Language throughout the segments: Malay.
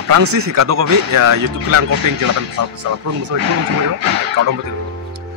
Aprangsi si kado kopi YouTube kelang kopeng jelapan salah pun musuh itu semua yo kado betul.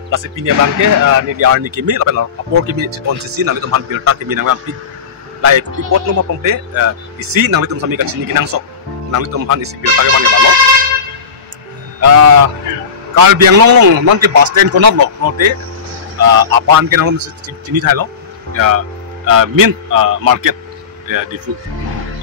Lasi pinya bangke ni di arni kimi lapan apor kimi konsisi nang itu man birta kimi nang pi. Lai kopi pot lo mapong te isi nang itu sami kacini kinang sok nang itu man isi birta ke mana balo. Kal biang long non ke bus stand konat lo rote apaan ke nang sini thai lo min market di food.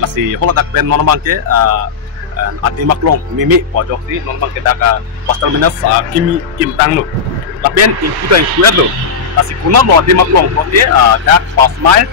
Lasi hola dak pen non bangke adi maklong mimi pojok si non bang kita ka pastel minus kim tang lo lapen kita yang kuat lo asi kuna lo adi maklong kote dak pas mile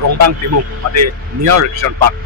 rongbang timung ade near rection park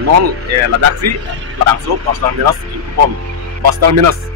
non ladak si ladang so pastel minus pom pastel minus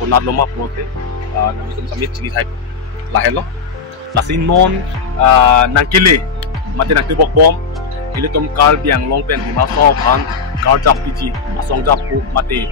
kuna lo ma prote nami tum sami chini thai lahelo lasi non nangkile mate nang tibok bom ini tum kal biang long pen di masau kan kal jap piji asong jap pu mati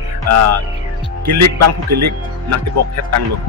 kilik bang pu kilik nanti bok hetang lo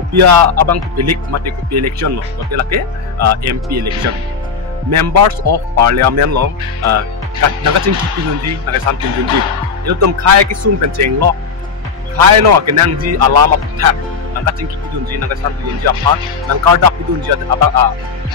kupia abang pu kilik mati kupi election lo kote lake MP election members of parliament lo naga cing kipi junji naga santin junji ini tum kai kisung penceng lo kai lo kenang ji alam attack naga cing kipi junji naga santin junji apa nang kal jap junji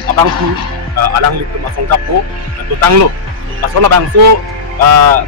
abang pu alang litum asong jap pu tutang lo pasola bang so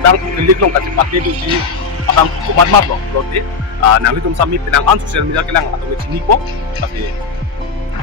bang kilik long kasi pati tu si abang kumat mat lo berarti nang litum sami pinang an sosial media kelang atau ngecini ko tapi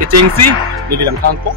kecengsi di bilang kangko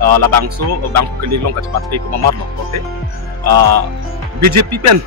labang so bang kilik long kasi pati kumat lo berarti BJP pen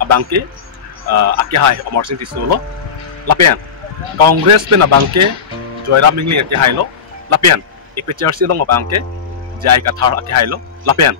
abang ke akihai Omar Singh Tisolo lapian Kongres pen abang ke Joyram Mingling akihai lo lapian IPCRC long abang ke Jai Kathar akihai lo lapian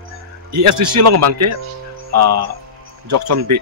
ESDC long bangke Jokson B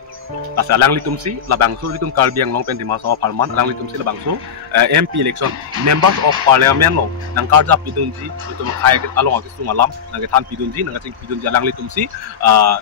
asa alang litum si labang so litum kalbiang long pen di masa parliament alang litum si labang so MP election members of parliament long nang karja pidunji litum khai along ati sung alam nang than pidunji nang cing pidunji alang litum si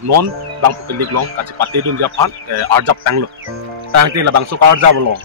non bang public long kaci pate dun japan arjap tang lo tang ti labang so karja bolong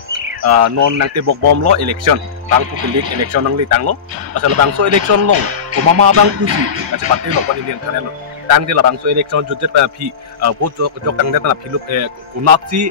non nang te bok bom lo election bang public election nang litang lo pasal labang so election long kumama bang kusi kaci pate lo pani lian kalen lo tang di labang so election judet pa phi vote jok tang net na phi lup kunat si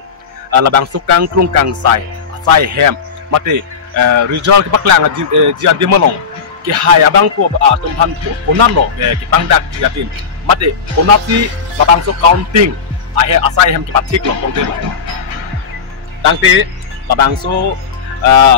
labang so kang krung kang sai hem mate result ki paklang ji adi monong ki hai abang ko tum han kunan lo ki pangdak ji adin mate kunat si labang so counting asai hem ki pathik lo tong te tang te labang so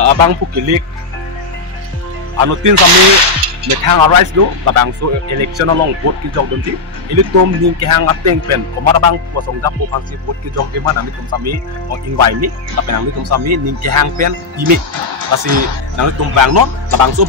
abang pu kilik anutin sami methang arise do labang so election along vote ki jog donji ilitum ning ki hang ateng pen komar bang posong jap po fansi vote ki jog di mana nitum sami invite mi tapi nang nitum sami ning ki hang pen imi kasi nang nitum bang no labang so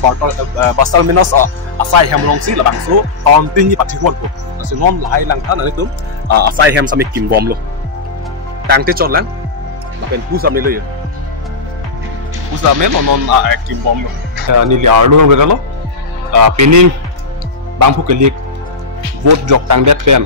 basal minus asai hem long si labang so counting ni pathikon ko kasi non lai lang ta nang nitum asai hem sami kim bom lo tang te chon lang lapen pu sami lo yo pu sami non kim bom lo ni liar lo ngero lo pining bang pu kelik vote jok tang det pen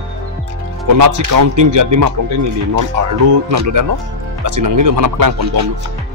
konat si counting jadi ma prong ni non arlu nan do dan no lasi nang ni dum hanam klang pon bom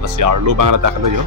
lasi arlu bang rata kan yo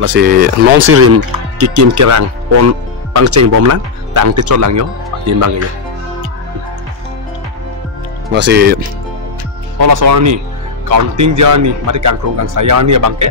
lasi non si rim kikim kerang pon pang cheng bom lang tang ti chot lang yo dim bang yo lasi hola soani counting jani mari kang krong kang saya ni bang ke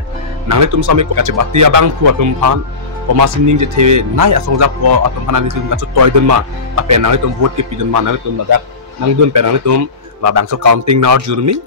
nang ni tum sami ko kache bati abang ku atum phan pemasin je tewe nai asong jap ko atum hanan tum ka toy dun ma tapi nang tum vote ke pidun ma nang tum ladak nang dun pe nang tum labang so counting now jurmi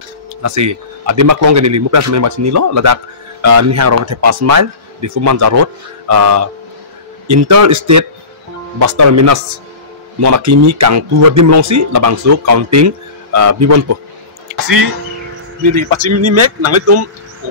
nasi adimak long ni limu kan samai macini lo ladak ni hang rong te pas mile di fuman jarot interstate bus terminus monakimi kang puwadim long si labang so counting bibon po si di pachim ni mek nang tum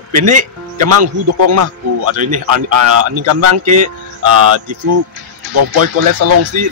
pene kemang hu dokong mah ku ajo ini aning kan bang ke difu boy college along si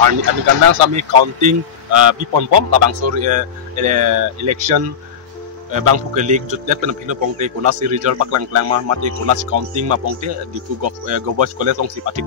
aning kan bang sami counting bipon bom labang so election bang pu kelik jutlet pen pino pongte kuna si result paklang klang mah mati kuna si counting ma pongte difu go boys college long si patik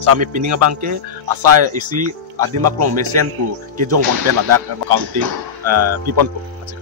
sami pininga bang ke asai isi adimak long mesen ku kijong konten ladak counting bipon po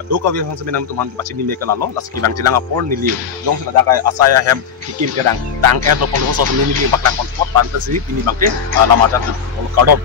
do ka vi hang sebenam tuman pachini me kala lo las ki bang tilang apor nili jong sila dakai asaya hem kikim kedang tang er do pon so ni baklang kon pot pan si pini bangke lama jatu kardom